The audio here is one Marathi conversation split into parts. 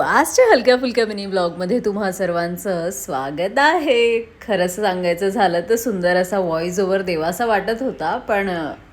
आजच्या हलक्या फुलक्या मिनी ब्लॉगमध्ये तुम्हा सर्वांचं स्वागत आहे. खरंच सांगायचं झालं तर सुंदर असा व्हॉइस ओव्हर देवासा वाटत होता, पण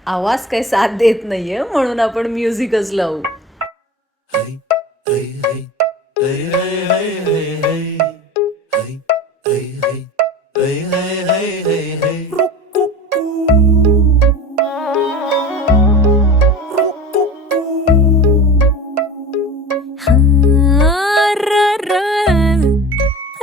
आवाज काही साथ देत नाहीये, म्हणून आपण म्युझिकच लावू.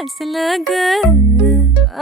हसलं ग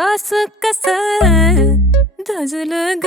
असं कसं धजलं ग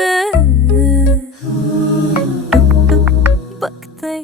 बघतय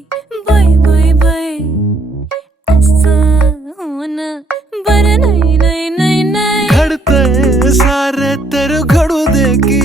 बाय बाय बाय असं होणं बरं नाही नाही नाही नाही. घडतंय सारे तर घडू दे की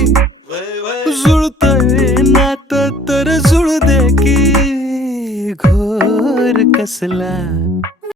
जुळतंय नातं तर जुळू दे की घोर कसला